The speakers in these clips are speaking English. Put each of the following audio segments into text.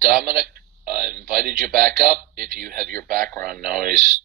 Dominic, I invited you back up if you have your background noise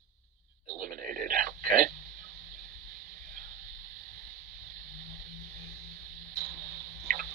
eliminated. Okay.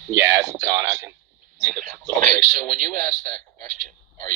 Yeah, it's gone. I can take a quick little Okay, break. so when you ask that question, are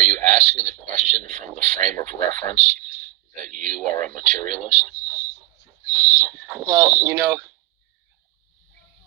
you asking the question from the frame of reference that you are a materialist? Well,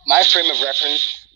my frame of reference,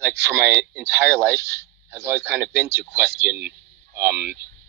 like for my entire life, has always kind of been to question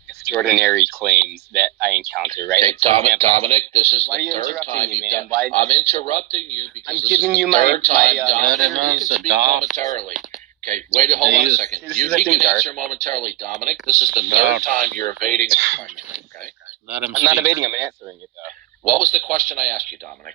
extraordinary claims that I encounter, right? Okay, Dominic, this is the third time you've done. I'm interrupting you because this is the third time. Dominic, you can speak momentarily. Okay, wait, hold on a second. He can answer momentarily, Dominic. This is the third time you're evading the question. Okay, I'm not evading. I'm answering it though. What was the question I asked you, Dominic?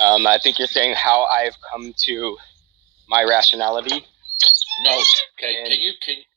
I think you're saying how I've come to my rationality. No. Okay.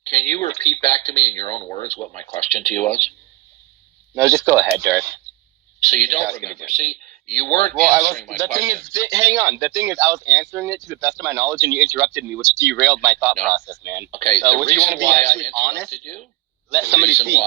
Can you repeat back to me in your own words what my question to you was? No, just go ahead, Darth. So you don't remember. See, you weren't answering my question. Hang on. The thing is, I was answering it to the best of my knowledge, and you interrupted me, which derailed my thought process, man. Okay. So the reason why I interrupted you, let somebody speak.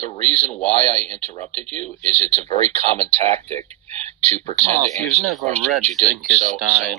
The reason why I interrupted you is it's a very common tactic to pretend to answer the question that you didn't. So I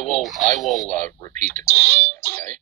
will repeat the question. Okay,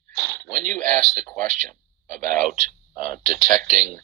when you ask the question about detecting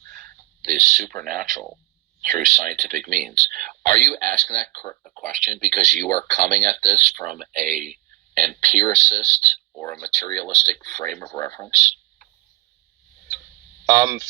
the supernatural through scientific means, are you asking that question because you are coming at this from a empiricist or a materialistic frame of reference?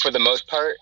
For the most part,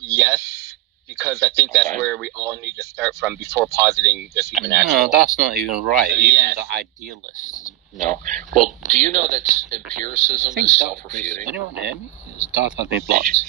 yes, because I think that's where we all need to start from before positing the supernatural. No, that's not even right. Even the idealists. No. Well, do you know that empiricism is self-refuting? Anyone hear me? Darth had me blocked.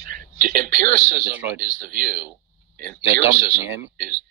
Empiricism is the view. Empiricism is.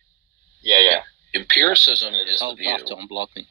Yeah. Empiricism is the view. Darth to unblock me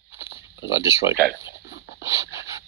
because I destroyed it.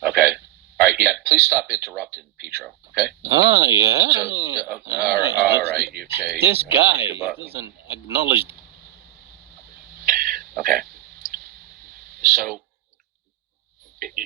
Okay. All right, yeah, please stop interrupting, Petro, okay? Oh, yeah. So, all right, okay. This guy doesn't acknowledge. Okay. So,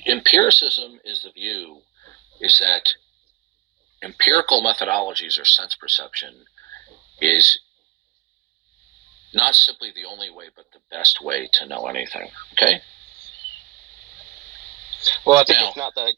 empiricism is the view is that empirical methodologies or sense perception is not simply the only way, but the best way to know anything, okay? Well, I think it's not the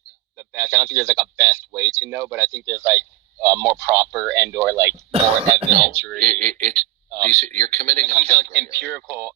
best. I don't think there's like a best way to know, but I think there's like more proper and or like more evidentiary. You're committing. When it comes to like empirical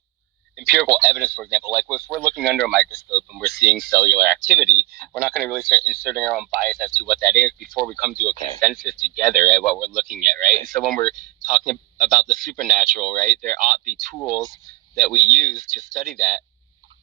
evidence, for example, like if we're looking under a microscope and we're seeing cellular activity, we're not going to really start inserting our own bias as to what that is before we come to a consensus together at what we're looking at, right? And so when we're talking about the supernatural, right, there ought to be tools that we use to study that.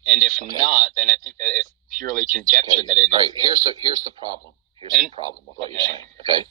And if not, then I think that it's purely conjecture that it is. Right. Here's the problem. Here's the problem with what you're saying. Okay.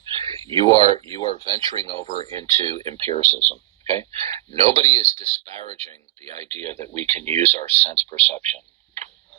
You are venturing over into empiricism. Okay. Nobody is disparaging the idea that we can use our sense perception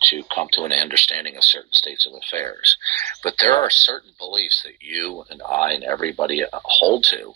to come to an understanding of certain states of affairs. But there are certain beliefs that you and I and everybody hold to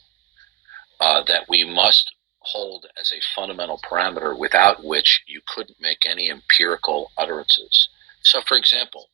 that we must hold as a fundamental parameter without which you couldn't make any empirical utterances. So, for example,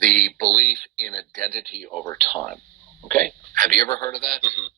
the belief in identity over time. Okay? Have you ever heard of that? Mm-hmm.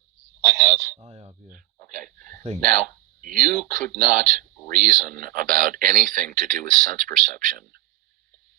I have, yeah. Okay. Now, you could not reason about anything to do with sense perception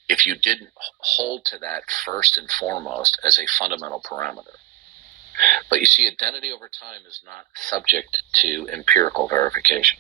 if you didn't hold to that first and foremost as a fundamental parameter. But you see, identity over time is not subject to empirical verification.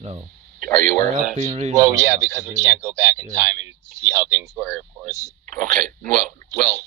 No. Are you aware of that? Well, yeah, because we can't go back in time and see how things were, of course. Okay. Well. The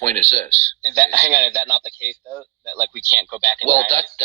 point is this. Hang on. Is that not the case though? That like we can't go back in time. Well, that's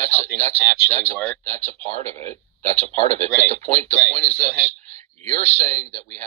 a part of it. That's a part of it. Right. But the point is this. You're saying that we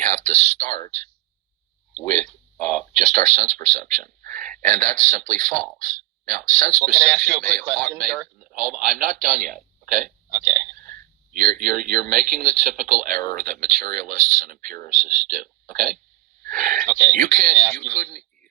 have to start with just our sense perception, and that's simply false. Now, sense perception. Can I ask you a quick question, Darth? Hold on, I'm not done yet. Okay. Okay. You're making the typical error that materialists and empiricists do. Okay. Okay. You couldn't.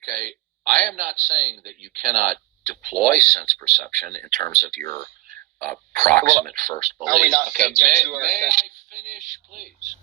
Okay. I am not saying that you cannot deploy sense perception in terms of your proximate first belief. Are we not subject to our may I finish, please?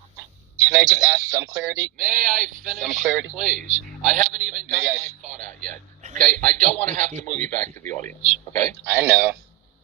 Can I just ask some clarity? May I finish, some clarity? Please? I haven't even got my thought out yet. Okay, I don't want to have to move you back to the audience. Okay, I know.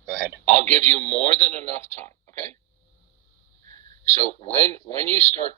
Go ahead. I'll give you more than enough time. Okay. So when you start,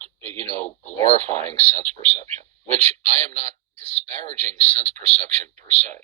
glorifying sense perception, which I am not disparaging sense perception per se,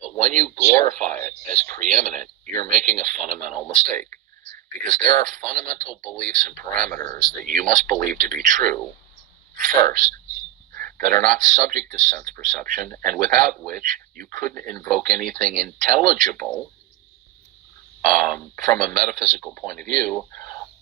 but when you glorify it as preeminent, you're making a fundamental mistake. Because there are fundamental beliefs and parameters that you must believe to be true first, that are not subject to sense perception, and without which you couldn't invoke anything intelligible from a metaphysical point of view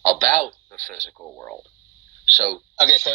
about the physical world. So, okay, so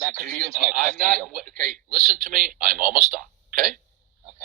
that could lead into my question. Okay, listen to me. I'm almost done. Okay?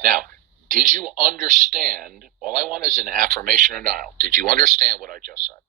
Now, did you understand? All I want is an affirmation or denial. Did you understand what I just said?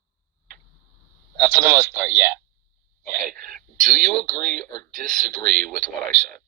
For the most part, yeah. Okay. Do you agree or disagree with what I said?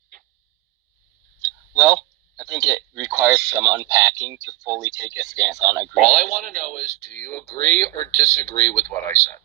Well, I think it requires some unpacking to fully take a stance on agreement. All I want to know is, do you agree or disagree with what I said?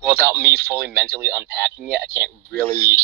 Well, without me fully mentally unpacking it, I can't really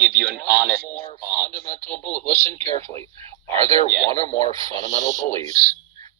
give you an honest response. Listen carefully. Are there one or more fundamental beliefs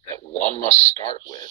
that one must start with,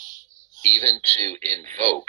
even to invoke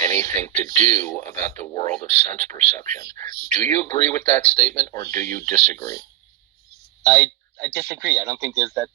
anything to do about the world of sense perception? Do you agree with that statement, or do you disagree? I disagree. I don't think there's a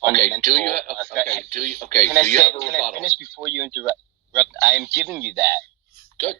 fundamental. Do you have a rebuttal? Can I finish before you interrupt? I am giving you that. Good.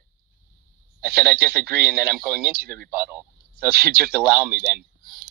I said I disagree, and then I'm going into the rebuttal. So if you just allow me, then.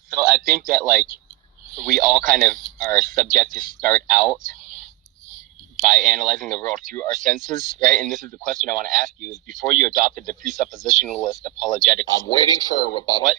So I think that we all kind of are subject to start out by analyzing the world through our senses, right? And this is the question I want to ask you: is before you adopted the presuppositionalist apologetics, I'm waiting for a rebuttal. What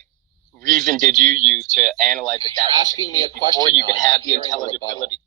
reason did you use to analyze it that way? Asking me a question before you could have the intelligibility.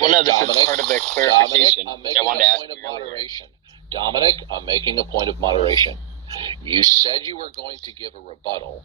Well, no, this is part of the clarification. Dominic, I'm making a point of moderation. Dominic, I'm making a point of moderation. You said you were going to give a rebuttal,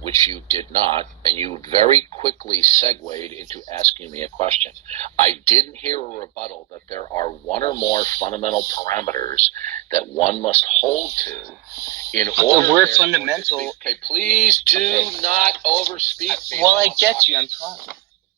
which you did not, and you very quickly segued into asking me a question. I didn't hear a rebuttal that there are one or more fundamental parameters that one must hold to in order. The word fundamental. Okay, please do not overspeak me. Well, I get you. I'm talking.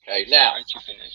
Okay, now,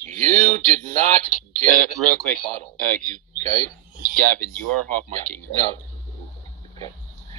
you did not give real quick. rebuttal. Okay? Gavin, you are half micing. Yeah, no. Okay.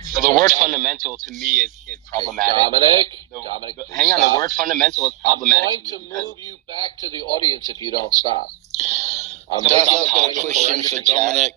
So the word fundamental to me is problematic. Dominic, hang on. The word fundamental is problematic. I'm going to move you back to the audience if you don't stop. That's not a question for Dominic.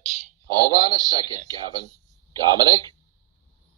Hold on a second, Gavin. Dominic,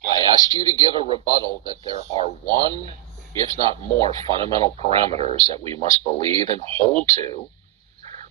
I asked you to give a rebuttal that there are one, if not more, fundamental parameters that we must believe and hold to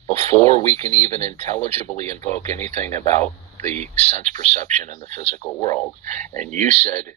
before we can even intelligibly invoke anything about the sense perception in the physical world. And you said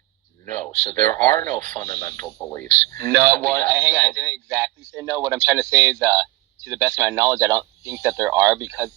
no. So there are no fundamental beliefs. No, well, hang on. I didn't exactly say no. What I'm trying to say is, to the best of my knowledge, I don't think that there are, because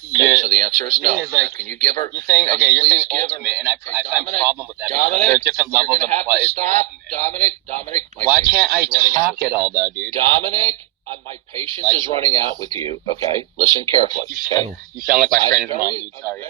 so the answer is no. Can you give her? You're saying ultimate, and I find a problem with that. Dominic, there are different levels of what is stop. Dominic. Why can't I talk at all, though, dude? Dominic, my patience is running out with you. Okay, listen carefully. Okay, you sound like my friend's mom. Dude. Sorry.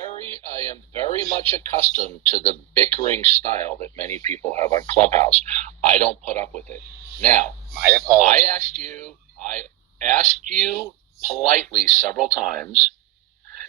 I am very much accustomed to the bickering style that many people have on Clubhouse. I don't put up with it. Now, my apologies. I asked you politely several times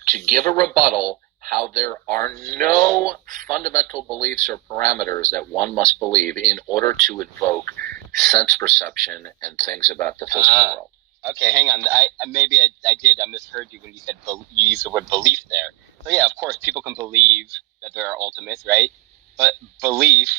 to give a rebuttal how there are no fundamental beliefs or parameters that one must believe in order to invoke sense perception and things about the physical world. Okay, hang on. I misheard you when you said you used the word belief there. So yeah, of course, people can believe that there are ultimates, right? But belief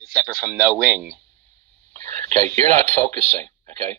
is separate from knowing. Okay, you're not focusing. Okay,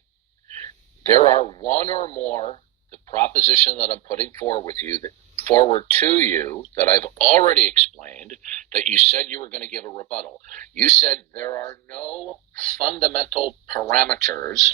there are one or more. The proposition that I'm putting forward to you that I've already explained, that you said you were going to give a rebuttal. You said there are no fundamental parameters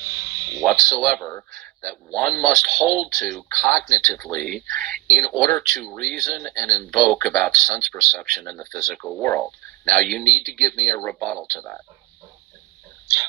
whatsoever that one must hold to cognitively in order to reason and invoke about sense perception in the physical world. Now, you need to give me a rebuttal to that.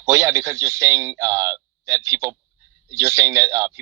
Well, yeah, because you're saying that people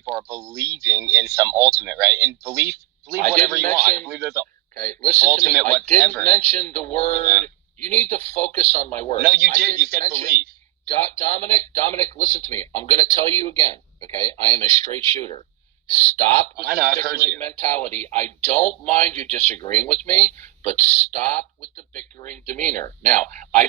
are believing in some ultimate, right? And believe whatever you want. I believe there's okay, listen to me. I didn't mention the word. You need to focus on my words. No, you did. You said belief. Dominic, listen to me. I'm going to tell you again, okay? I am a straight shooter. Stop with the bickering mentality. I don't mind you disagreeing with me, but stop with the bickering demeanor. Now, I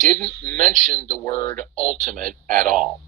didn't mention the word ultimate at all.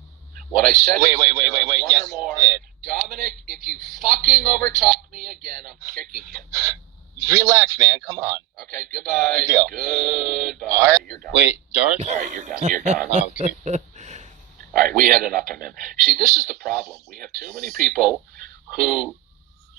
What I said wait. One Yes, or more. you did. Dominic, if you fucking overtalk me again, I'm kicking you. Relax, man. Come on. Okay, goodbye. Good deal. Goodbye. All right. You're done. Wait, Darth? All right, you're done. You're done. Okay. All right, we had enough of him. See, this is the problem. We have too many people who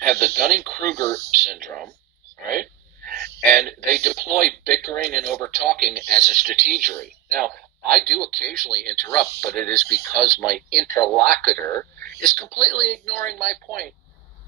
have the Dunning-Kruger syndrome, right? And they deploy bickering and over-talking as a strategery. Now, I do occasionally interrupt, but it is because my interlocutor is completely ignoring my point.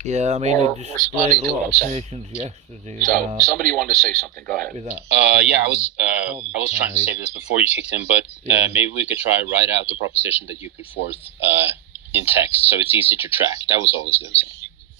Yeah, I mean, or it responding displayed a to what lot I'm of saying. patience yesterday. So, somebody wanted to say something. Go ahead. With that. Yeah, I was trying to say this before you kicked in, but maybe we could try write out the proposition that you put forth in text, so it's easy to track. That was all I was going to say.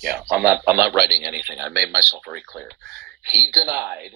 Yeah, I'm not writing anything. I made myself very clear. He denied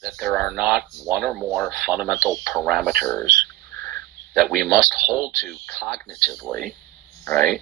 that there are not one or more fundamental parameters that we must hold to cognitively, right?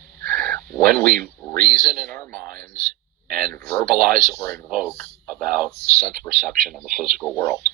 When we reason in our minds and verbalize or invoke about sense perception in the physical world.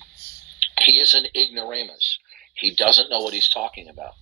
He is an ignoramus. He doesn't know what he's talking about.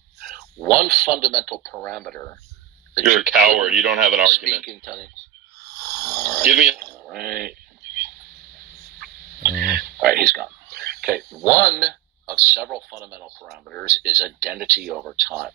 One fundamental parameter that you're a coward. You don't have an argument. Speaking to him. Give me All right, he's gone. Okay, one of several fundamental parameters is identity over time.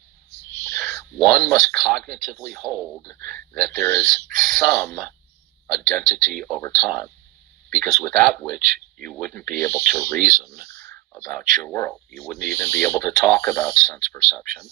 One must cognitively hold that there is some identity over time, because without which you wouldn't be able to reason about your world. You wouldn't even be able to talk about sense perception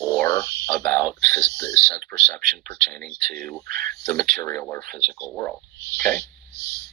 or about the sense perception pertaining to the material or physical world. Okay?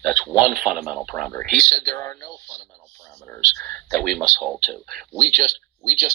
That's one fundamental parameter. He said there are no fundamental parameters that we must hold to. We just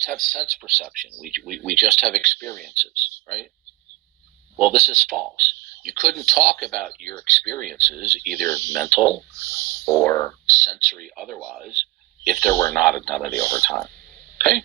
have sense perception. We just have experiences, right? Well, this is false. You couldn't talk about your experiences, either mental or sensory otherwise, if there were not identity over time. Okay?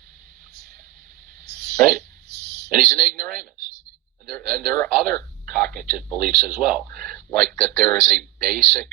Right? And he's an ignoramus. And there are other cognitive beliefs as well, like that there is a basic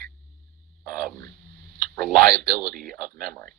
reliability of memory.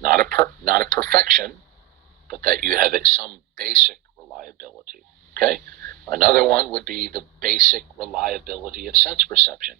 Not a perfection, but that you have some basic reliability. Okay? Another one would be the basic reliability of sense perception,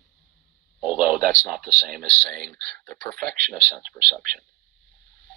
although that's not the same as saying the perfection of sense perception.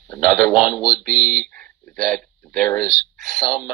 Another one would be that there is some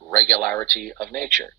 regularity of nature.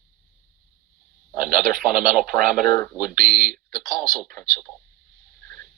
Another fundamental parameter would be the causal principle,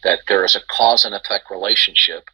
that there is a cause and effect relationship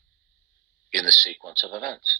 in the sequence of events.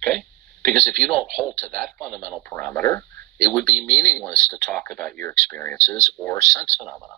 Okay? Because if you don't hold to that fundamental parameter, it would be meaningless to talk about your experiences or sense phenomena.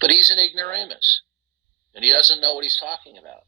But he's an ignoramus, and he doesn't know what he's talking about.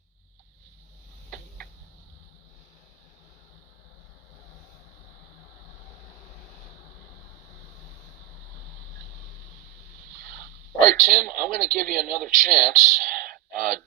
All right, Tim, I'm going to give you another chance.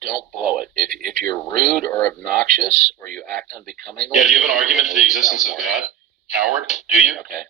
Don't blow it. If you're rude or obnoxious or you act unbecomingly... Yeah, do you have an argument for the existence of God? Coward, do you? Okay.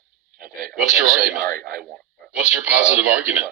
What's your argument? All right, I won't. What's your positive argument?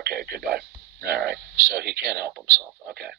Okay, goodbye. All right, so he can't help himself. Okay.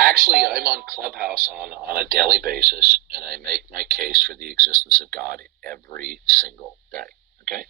Actually, I'm on Clubhouse on a daily basis, and I make my case for the existence of God every single day. Okay?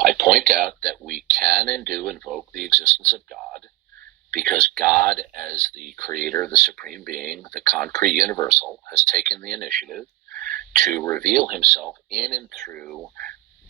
I point out that we can and do invoke the existence of God because God, as the creator, the supreme being, the concrete universal, has taken the initiative to reveal himself in and through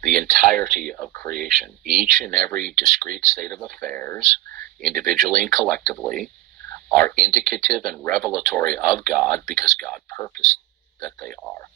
the entirety of creation. Each and every discrete state of affairs, individually and collectively, are indicative and revelatory of God because God purposed that they are.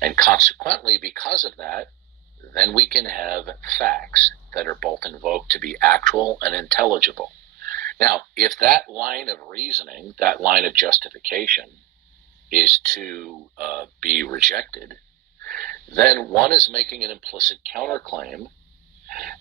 And consequently, because of that, then we can have facts that are both invoked to be actual and intelligible. Now, if that line of reasoning, that line of justification, is to be rejected, then one is making an implicit counterclaim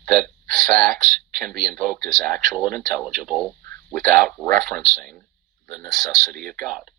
that facts can be invoked as actual and intelligible without referencing the necessity of God.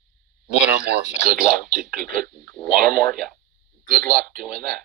One or more facts. Good luck. One or more, yeah. Good luck doing that.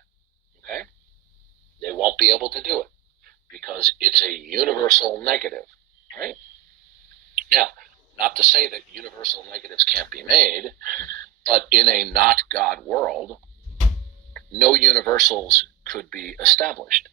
Okay? They won't be able to do it because it's a universal negative, right? Now, not to say that universal negatives can't be made, but in a not God world, no universals could be established.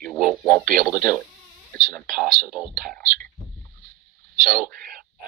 You won't be able to do it. It's an impossible task. So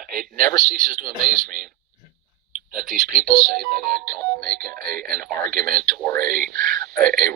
it never ceases to amaze me that these people say that I don't make an argument or a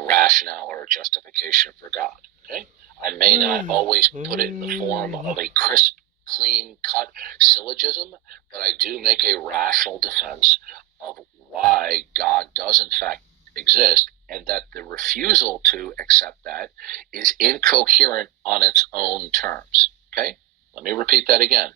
rationale or a justification for God. Okay, I may not always put it in the form of a crisp, clean-cut syllogism, but I do make a rational defense of why God does in fact exist, and that the refusal to accept that is incoherent on its own terms. Okay, let me repeat that again.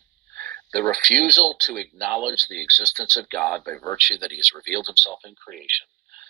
The refusal to acknowledge the existence of God by virtue that he has revealed himself in creation,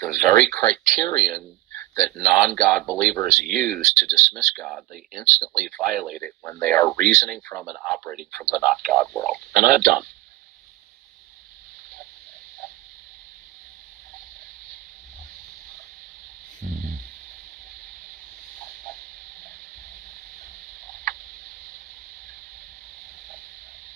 the very criterion that non-God believers use to dismiss God, they instantly violate it when they are reasoning from and operating from the not God world. And I'm done.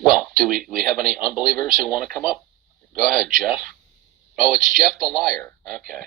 Well, do we have any unbelievers who want to come up? Go ahead, Jeff. Oh, it's Jeff the liar. Okay.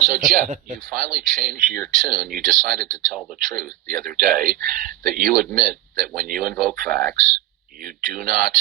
So, Jeff, you finally changed your tune. You decided to tell the truth the other day that you admit that when you invoke facts, you do not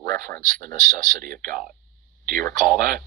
reference the necessity of God. Do you recall that?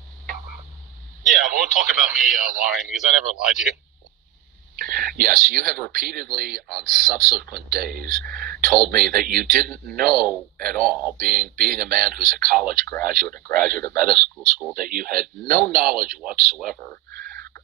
Yeah, but we'll talk about me lying because I never lied to you. Yes, you have repeatedly on subsequent days told me that you didn't know at all, being a man who's a college graduate and graduate of medical school, that you had no knowledge whatsoever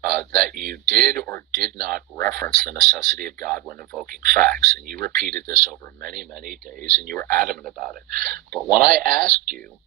that you did or did not reference the necessity of God when invoking facts. And you repeated this over many, many days, and you were adamant about it. But when I asked you,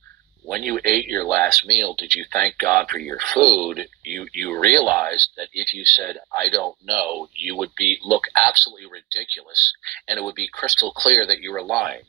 when you ate your last meal, did you thank God for your food? You realized that if you said, I don't know, you would look absolutely ridiculous, and it would be crystal clear that you were lying.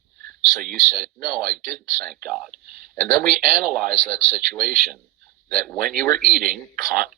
So you said, no, I didn't thank God. And then we analyzed that situation, that when you were eating,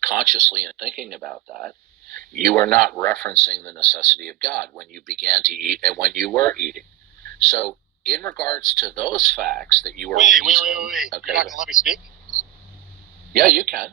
consciously and thinking about that, you were not referencing the necessity of God when you began to eat and when you were eating. So in regards to those facts that you were Wait. Okay, You're not going to let me speak? Yeah, you can.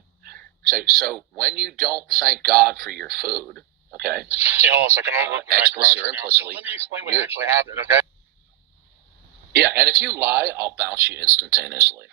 So when you don't thank God for your food, okay? Okay, hold on a second. Explicitly or implicitly. Let me explain what actually happened, okay? Yeah, and if you lie, I'll bounce you instantaneously.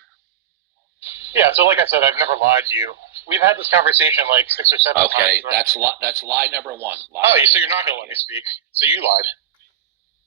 Yeah, so like I said, I've never lied to you. We've had this conversation like 6 or 7 times. Okay, Right? that's lie number one. So you're not going to let me speak. So you lied.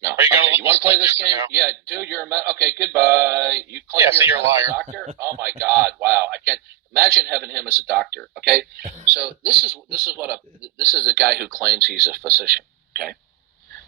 No. Are you going You want to play this game? No? Yeah, dude, you're okay, goodbye. You claim you're a liar. Doctor? Oh my God, wow. I can't imagine having him as a doctor, okay? So this is a guy who claims he's a physician, okay?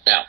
Now,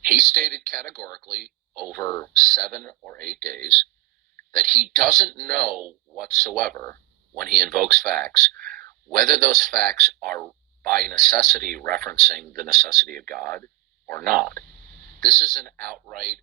he stated categorically over 7 or 8 days that he doesn't know whatsoever when he invokes facts whether those facts are by necessity referencing the necessity of God or not. This is an outright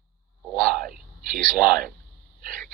lie. He's lying.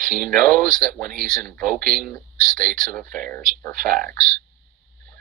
He knows that when he's invoking states of affairs or facts,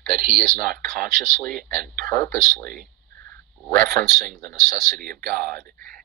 that he is not consciously and purposely referencing the necessity of God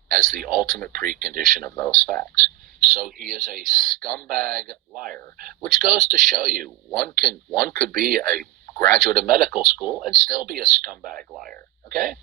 as the ultimate precondition of those facts. So he is a scumbag liar, which goes to show you one could be a graduate of medical school and still be a scumbag liar, okay?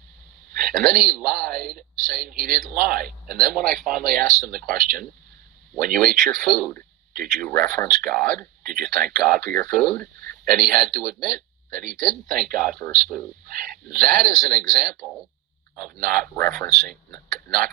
And then he lied, saying he didn't lie. And then when I finally asked him the question, when you ate your food, did you reference God? Did you thank God for your food? And he had to admit that he didn't thank God for his food. That is an example of not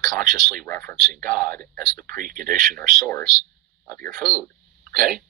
consciously referencing God as the precondition or source of your food. Okay?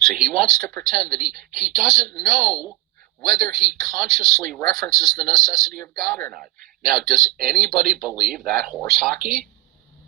So he wants to pretend that he doesn't know whether he consciously references the necessity of God or not. Now, does anybody believe that horse hockey?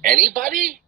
Anybody?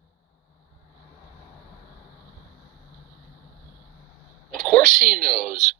Of course he knows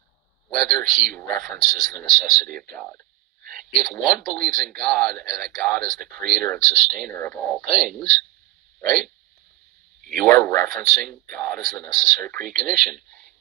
whether he references the necessity of God. If one believes in God and that God is the creator and sustainer of all things, right, referencing God as the necessary precondition.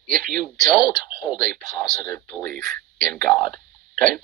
If you don't hold a positive belief in God, okay,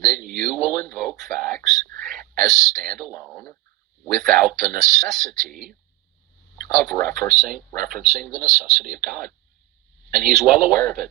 then you will invoke facts as standalone without the necessity of referencing the necessity of God. And he's well aware of it.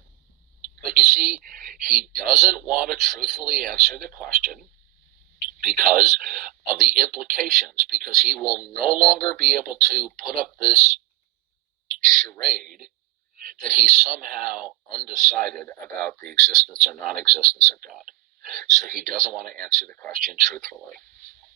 But you see, he doesn't want to truthfully answer the question because of the implications, because he will no longer be able to put up this charade that he's somehow undecided about the existence or non-existence of God. So he doesn't want to answer the question truthfully.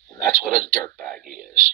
And that's what a dirtbag he is.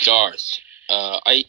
Jars. I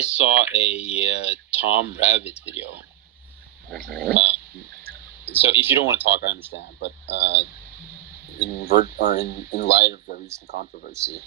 saw a Tom Rabbit video. Mm-hmm. So if you don't want to talk, I understand. But in light of the recent controversy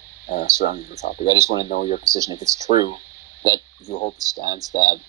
surrounding the topic, I just want to know your position. If it's true that you hold the stance that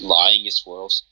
lying is worse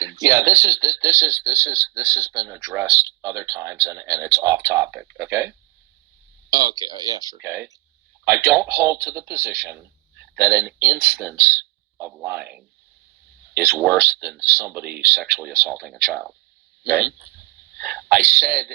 than this has been addressed other times, and it's off topic. Okay. Oh, okay. Yeah, sure. Okay. I don't hold to the position that an instance of lying is worse than somebody sexually assaulting a child. Okay. Mm-hmm. I said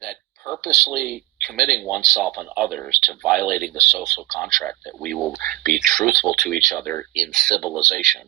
that purposely committing oneself and others to violating the social contract that we will be truthful to each other in civilization,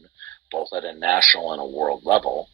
both at a national and a world level,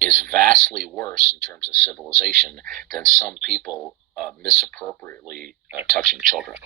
is vastly worse in terms of civilization than some people misappropriately touching children.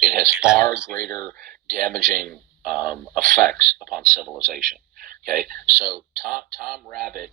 It has far greater damaging effects upon civilization. Okay, so Tom Rabbit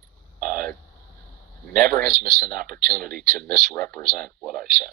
never has missed an opportunity to misrepresent what I say.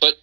But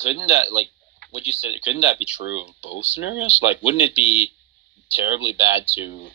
couldn't that, like what you said, couldn't that be true of both scenarios? Like, wouldn't it be terribly bad to?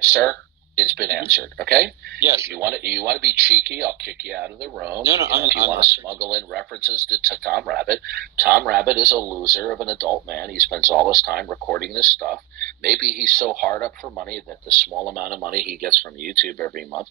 Sir, it's been answered. Okay. Yes. If you want to be cheeky, I'll kick you out of the room. No. If you want to smuggle in references to Tom Rabbit, Tom Rabbit is a loser of an adult man. He spends all his time recording this stuff. Maybe he's so hard up for money that the small amount of money he gets from YouTube every month,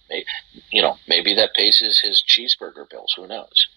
maybe that pays his cheeseburger bills. Who knows?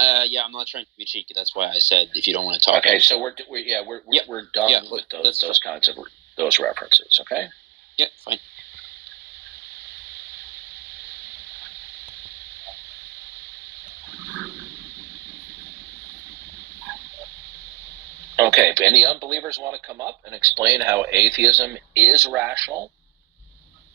I'm not trying to be cheeky. That's why I said if you don't want to talk. Okay, so we're done with those kinds of those references. Okay. Yeah, fine. Okay, if any unbelievers want to come up and explain how atheism is rational,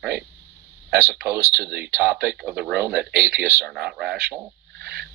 right, as opposed to the topic of the room that atheists are not rational,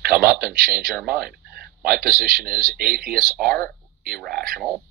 come up and change our mind. My position is atheists are irrational,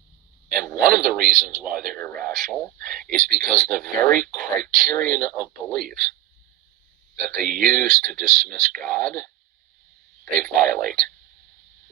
and one of the reasons why they're irrational is because the very criterion of belief that they use to dismiss God, they violate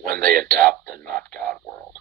when they adopt the not God world.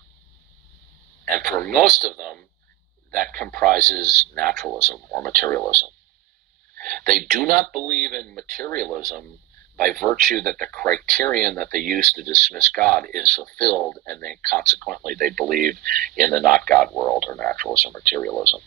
And for most of them, that comprises naturalism or materialism. They do not believe in materialism by virtue that the criterion that they use to dismiss God is fulfilled, and then consequently they believe in the not God world or naturalism or materialism.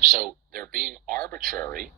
So they're being arbitrary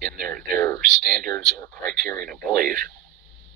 in their standards or criterion of belief,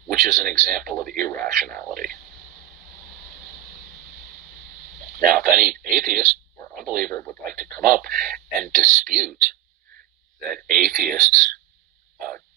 which is an example of irrationality. Now, if any atheist or unbeliever would like to come up and dispute that atheists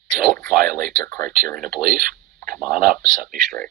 don't violate their criterion of belief, come on up, set me straight.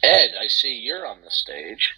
Ed, I see you're on the stage.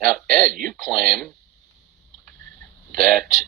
Now, Ed, you claim that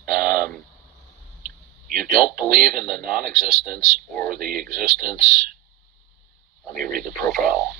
you don't believe in the non-existence or the existence Let me read the profile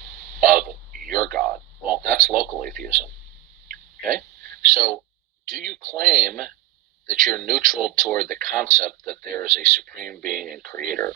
of your God. Well, that's local atheism. Okay? So, do you claim that you're neutral toward the concept that there is a supreme being and creator?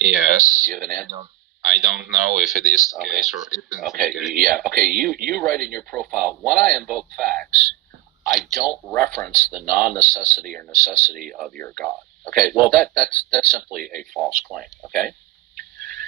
Yes. Do you have an answer? I don't know if it is the case or isn't. Okay, the case. yeah. Okay, you write in your profile, when I invoke facts, I don't reference the non-necessity or necessity of your God. Okay, well, that's simply a false claim, okay?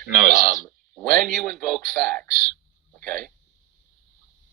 No, it's not. When you invoke facts, okay,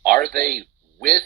are they with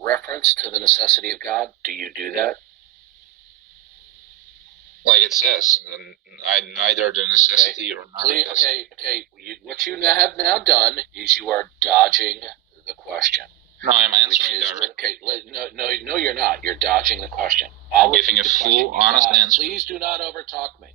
reference to the necessity of God? Do you do that? Like it says, neither the necessity or non-necessity. Okay. What you have now done is you are dodging the question. No, I'm answering directly. Okay, no, you're not. You're dodging the question. I'm giving a full, honest answer. Please do not overtalk me.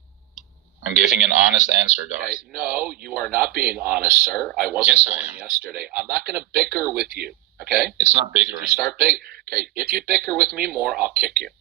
I'm giving an honest answer, Doc. Okay, no, you are not being honest, sir. I wasn't going yesterday. I'm not going to bicker with you. Okay? It's not bickering. If you start okay, if you bicker with me more, I'll kick you.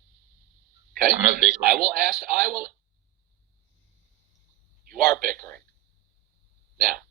Okay? I'm not bickering. You are bickering. Now,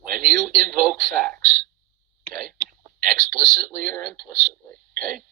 when you invoke facts, okay, explicitly or implicitly, okay,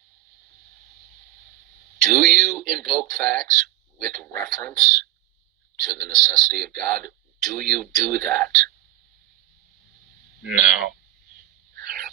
do you invoke facts with reference to the necessity of God? Do you do that? No.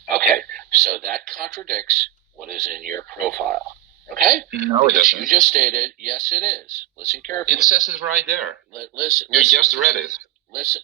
Okay, so that contradicts what is in your profile. Okay? No, it doesn't. You just stated, yes, it is. Listen carefully. It says it right there. Listen. You just read it.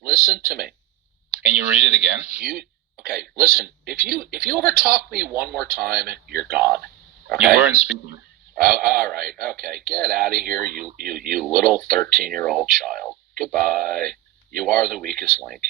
Listen to me. Can you read it again? Okay? Listen. If you ever talk me one more time, you're gone. Okay? You weren't speaking. All right. Okay. Get out of here, you little 13-year-old child. Goodbye. You are the weakest link.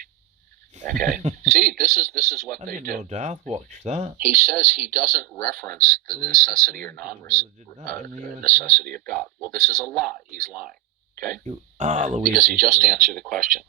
Okay. See, this is what they do. I didn't know Darth watched that. He says he doesn't reference the necessity or non-necessity of God. Well, this is a lie. He's lying. Okay? You are the because he just answered the question.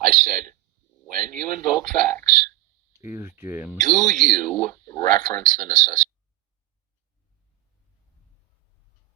I said, when you invoke facts, here's James. Do you reference the necessity?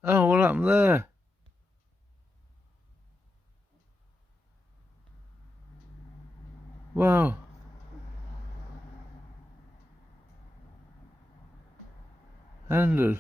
Oh, what happened there? Wow. Ended.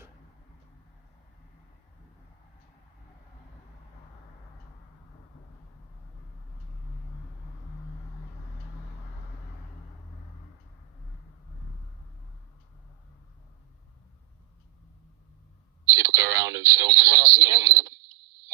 People go around and film. Well,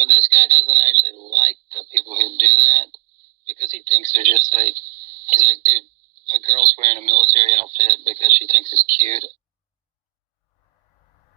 this guy doesn't actually like the people who do that because he thinks they're just like, he's like, dude, a girl's wearing a military outfit because she thinks it's cute.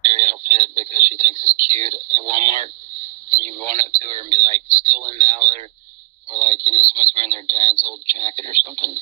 Because she thinks it's cute at Walmart, and you run up to her and be like, stolen valor, or like, you know, somebody's wearing their dad's old jacket or something.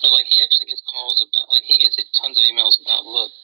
But like, he actually gets calls about, like, he gets tons of emails about, look,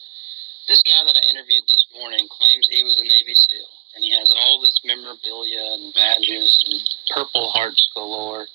this guy that I interviewed this morning claims he was a Navy SEAL, and he has all this memorabilia and badges and Purple Hearts galore.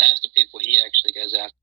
That's the people he actually goes after.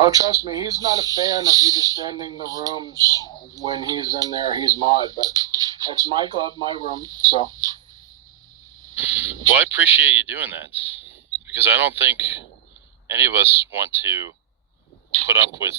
Oh, trust me, he's not a fan of you defending the rooms when he's in there. He's mod, but that's my club, my room, so. Well, I appreciate you doing that, because I don't think any of us want to put up with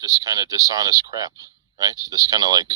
this kind of dishonest crap, right? This kind of like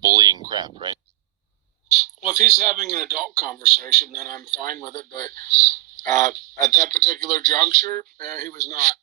bullying crap, right? Well, if he's having an adult conversation, then I'm fine with it, but at that particular juncture, he was not.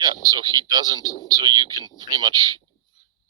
Yeah, so he doesn't, so you can pretty much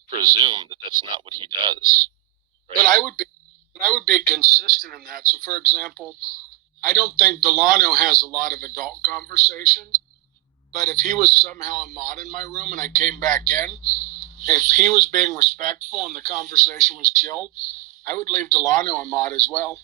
presume that that's not what he does. Right? But I would be consistent in that. So, for example, I don't think Delano has a lot of adult conversations, but if he was somehow a mod in my room and I came back in, if he was being respectful and the conversation was chill, I would leave Delano a mod as well.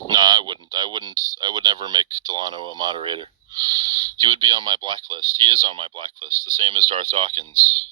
No, I wouldn't. I would never make Delano a moderator. He would be on my blacklist. He is on my blacklist, the same as Darth Dawkins.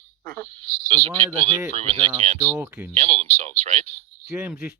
Those are people that have proven they can't Dawkins? handle themselves, right? James is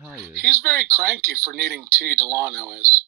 tired. He's very cranky for needing tea, Delano is.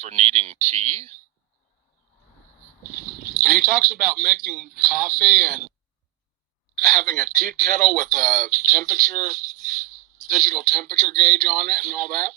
For needing tea? And he talks about making coffee and having a tea kettle with a digital temperature gauge on it and all that.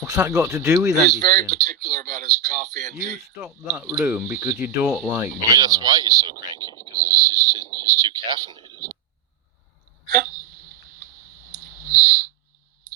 What's that got to do with anything? He's very particular about his coffee and tea. You stop that room because you don't like Maybe that's why he's so cranky, because he's too caffeinated.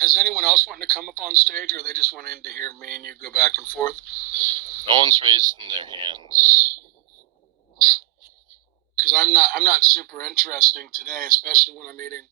Has anyone else wanting to come up on stage, or they just wanting to hear me and you go back and forth? No one's raising their hands. Because I'm not super interesting today, especially when I'm eating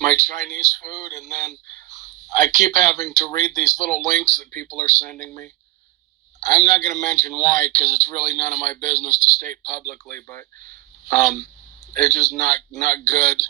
my Chinese food, and then I keep having to read these little links that people are sending me. I'm not going to mention why, because it's really none of my business to state publicly, but it's just not good.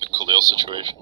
The Khalil situation?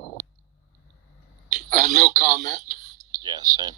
No comment. Yeah, same.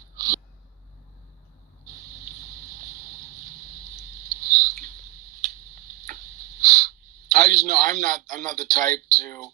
I just know I'm not the type to,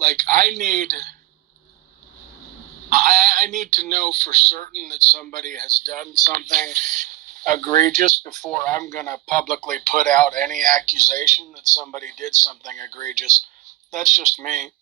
like, I need to know for certain that somebody has done something egregious before I'm going to publicly put out any accusation that somebody did something egregious. That's just me.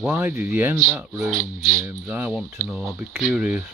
Why did you end that room, James? I want to know. I'll be curious.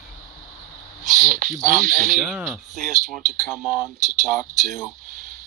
What's your beef with Any Garth? theist want to come on to talk to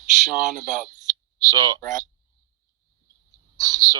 Sean about? So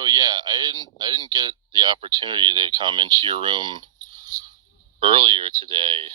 yeah, I didn't get the opportunity to come into your room earlier today.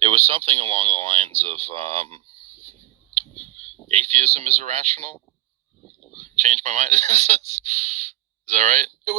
It was something along the lines of atheism is irrational. Changed my mind. Is that right? It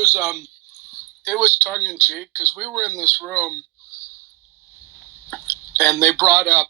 was tongue in cheek, because we were in this room and they brought up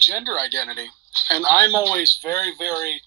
gender identity, and I'm always very, very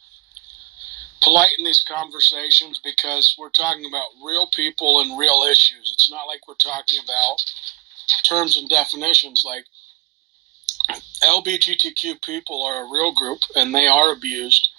polite in these conversations because we're talking about real people and real issues. It's not like we're talking about terms and definitions. Like, LGBTQ people are a real group, and they are abused,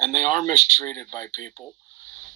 and they are mistreated by people,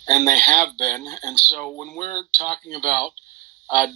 and they have been. And so when we're talking about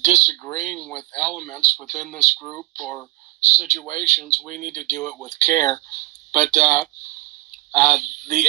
disagreeing with elements within this group or situations, we need to do it with care. But the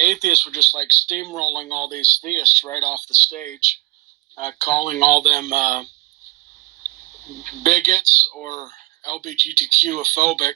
atheists were just like steamrolling all these theists right off the stage, calling all them bigots or LGBTQ-phobic.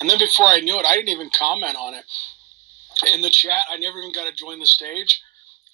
And then before I knew it, I didn't even comment on it. In the chat, I never even got to join the stage,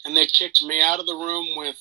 and they kicked me out of the room with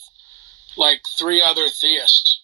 like 3 other theists.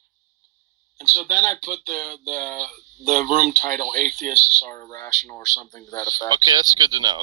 And so then I put the room title, Atheists Are Irrational, or something to that effect. Okay, that's good to know.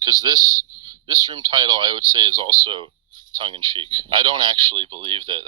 Because this room title, I would say, is also tongue-in-cheek. I don't actually believe that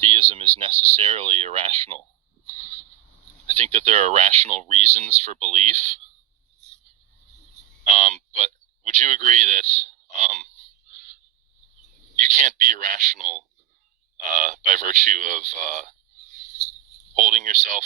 theism is necessarily irrational. I think that there are rational reasons for belief. But would you agree that you can't be irrational by virtue of holding yourself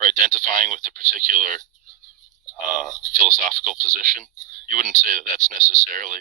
or identifying with a particular philosophical position? You wouldn't say that that's necessarily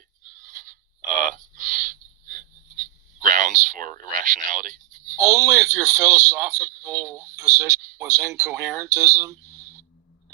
grounds for irrationality? Only if your philosophical position was incoherentism,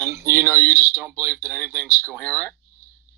and you just don't believe that anything's coherent.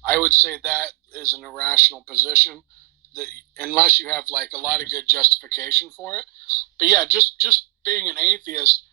I would say that is an irrational position, that unless you have like a lot of good justification for it. But yeah, just being an atheist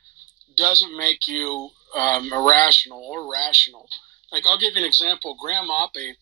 doesn't make you irrational or rational. Like, I'll give you an example. Graham Oppie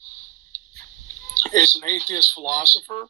is an atheist philosopher.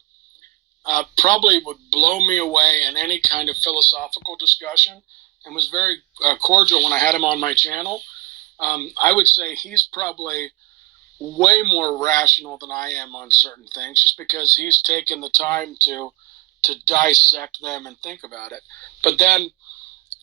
Probably would blow me away in any kind of philosophical discussion, and was very cordial when I had him on my channel. I would say he's probably way more rational than I am on certain things, just because he's taken the time to dissect them and think about it. But then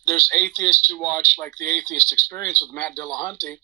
there's atheists who watch like the Atheist Experience with Matt Dillahunty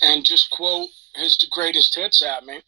and just quote his greatest hits at me,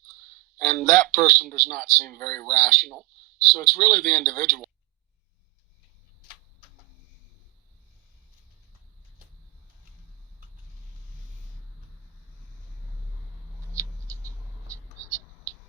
and that person does not seem very rational. So it's really the individual.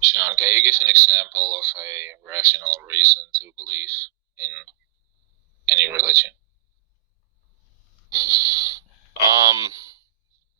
Sean, can you give an example of a rational reason to believe in any religion?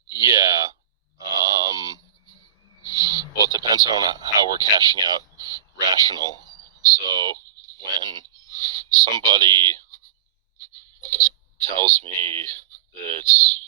Yeah. Well, it depends on how we're cashing out rational. So when somebody tells me that it's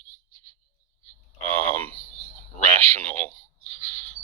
rational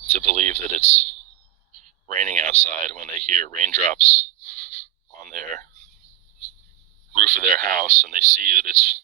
to believe that it's raining outside when they hear raindrops on their roof of their house and they see that it's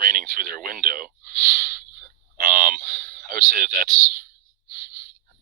raining through their window, I would say that that's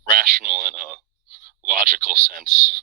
rational in a logical sense.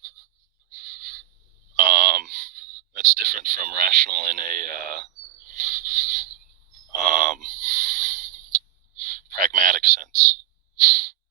That's different from rational in a pragmatic sense,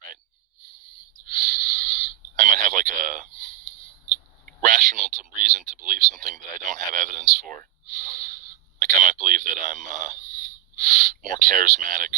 right? I might have like a rational reason to believe something that I don't have evidence for. Like I might believe that I'm more charismatic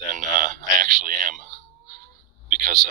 than I actually am, because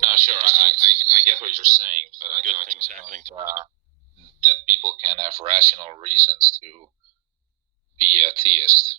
no, sure, I get what you're saying, but I good things happening to that people can have rational reasons to be a theist.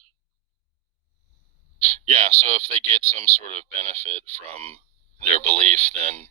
Yeah, so if they get some sort of benefit from their belief, then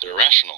they're rational.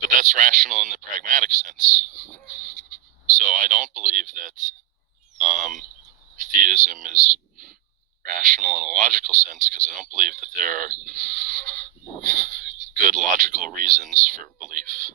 But that's rational in the pragmatic sense. So I don't believe that theism is rational in a logical sense, because I don't believe that there are good logical reasons for belief.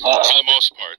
For the most part.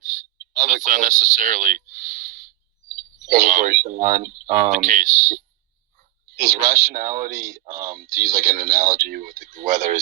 That's not necessarily the case. Is rationality, to use like an analogy with the weather,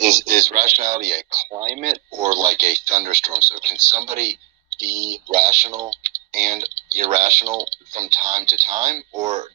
is rationality a climate or like a thunderstorm? So can somebody be rational and irrational from time to time, or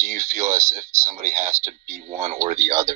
do you feel as if somebody has to be one or the other?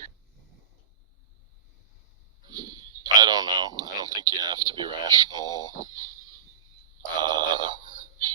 I don't know. I don't think you have to be rational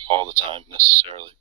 all the time necessarily.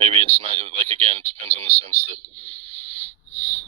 Maybe it's not, like, again, it depends on the sense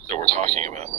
that we're talking about.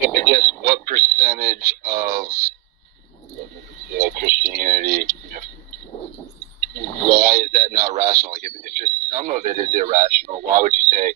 I guess what percentage of Christianity, why is that not rational? Like if just some of it is irrational, why would you say,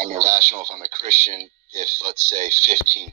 I'm irrational if I'm a Christian if, let's say, 15%?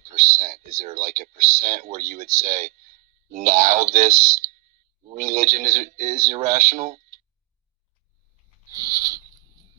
Is there like a percent where you would say, now this religion is irrational?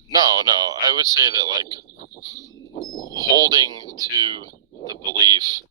No, I would say that, like, holding to the belief,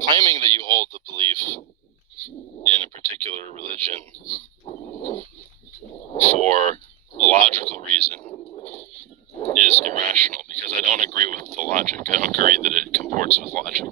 claiming that you hold the belief in a particular religion for a logical reason is irrational, because I don't agree with the logic. I don't agree that it comports with logic.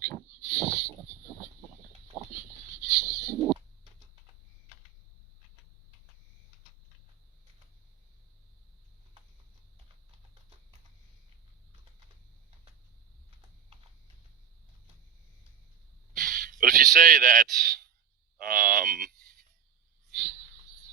But if you say that,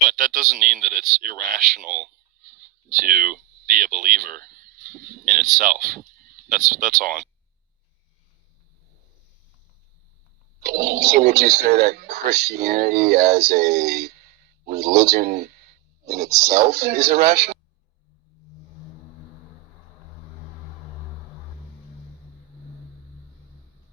but that doesn't mean that it's irrational to be a believer in itself. That's all. So would you say that Christianity as a religion in itself is irrational?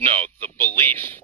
No, the belief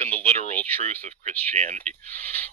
in the literal truth of Christianity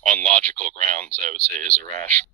on logical grounds, I would say, is irrational.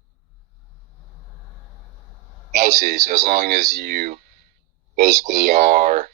I see. So as long as you basically are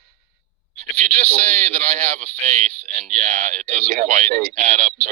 If you just say that I have a faith and yeah, it doesn't quite add up to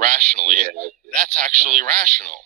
rationally, that's actually rational.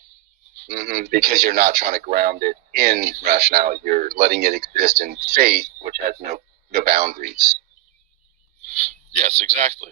Because you're not trying to ground it in rationality. You're letting it exist in faith, which has no boundaries. Yes, exactly.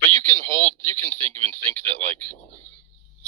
But you can think that, like,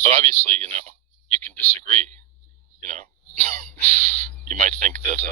but obviously, you can disagree, You might think that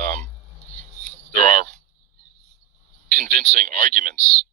there are convincing arguments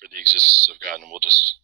for the existence of God, and we just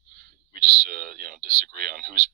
disagree on who's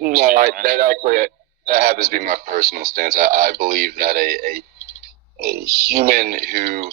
No, that happens to be my personal stance. I believe that a human who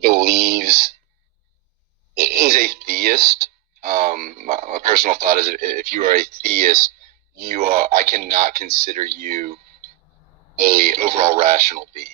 believes is a theist. My personal thought is, if you are a theist, I cannot consider you a overall rational being.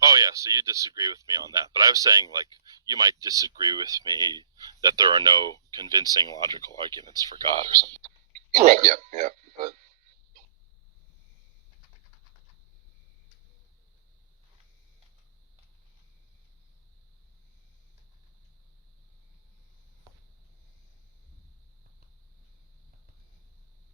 Oh yeah, so you disagree with me on that. But I was saying, like, you might disagree with me that there are no convincing logical arguments for God or something. Correct. Yeah.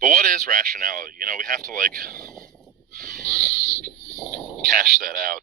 But what is rationality? We have to, like, cash that out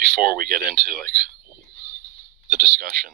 before we get into, like, the discussion.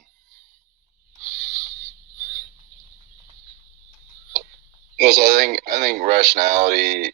Well, so I think rationality. I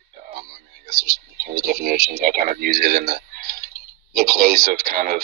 guess there's kind of definitions. I kind of use it in the place of kind of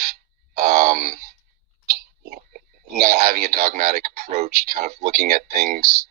not having a dogmatic approach, kind of looking at things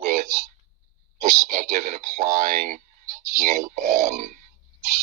with perspective and applying,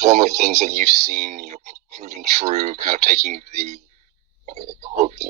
former things that you've seen, proven true, kind of taking the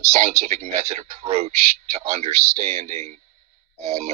scientific method approach to understanding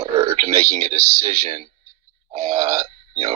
or to making a decision,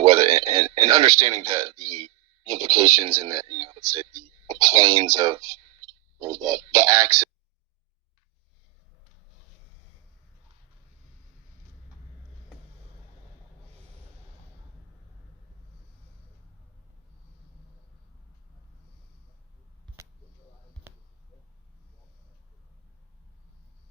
whether and understanding the implications and let's say the planes of or the axis.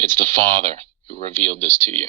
It's the Father who revealed this to you.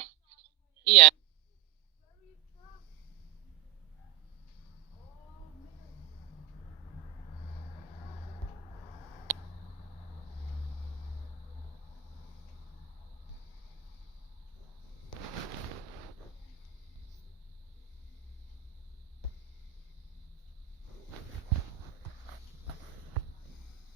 Yeah.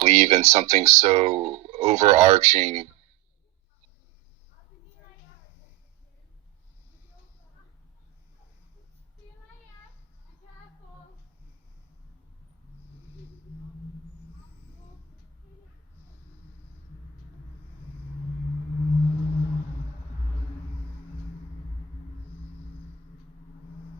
Believe in something so overarching.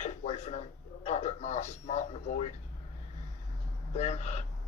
Keep away from them. Puppet masters, Martin Avoid. Then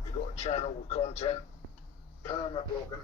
you've got a channel with content, perma blogging,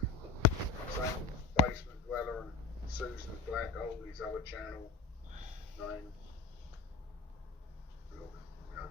same Basement Dweller and Susan's Black Hole, his other channel name.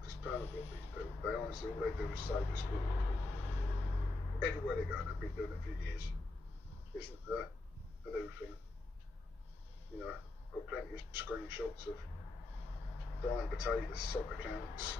Just perma blog these people. They honestly, all they do is say the school. everywhere they go, they've been doing it for years. Isn't the new thing? You know, got plenty of screenshots of Brian Potatoes soccer accounts.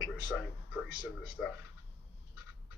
We were saying pretty similar stuff.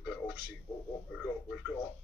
But obviously, what we've got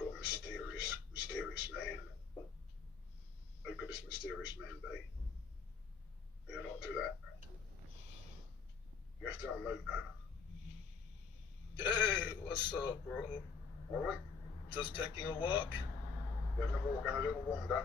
a mysterious man. How could this mysterious man be? Yeah, not do that. You have to unmute though. Hey, what's up, bro? Alright. Just taking a walk? You having a walk and a little wander?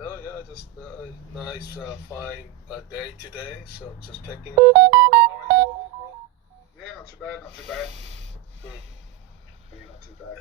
Oh yeah, just nice, fine day today. So just taking. Yeah, not too bad, not too bad. Yeah, not too bad.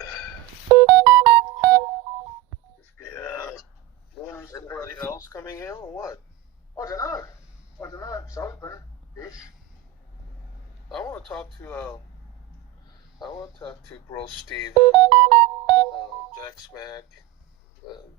Yeah. Anybody else coming in or what? I don't know. It's open-ish. I want to talk to Bro Steve, Jack Smack.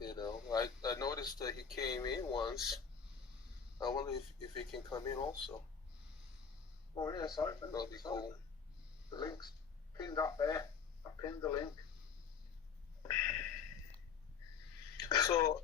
You know, I noticed that he came in once. I wonder if he can come in also. Oh yeah, it's open. That'll be cool. The link's pinned up there. I pinned the link. So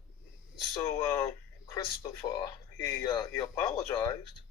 Christopher, he apologized.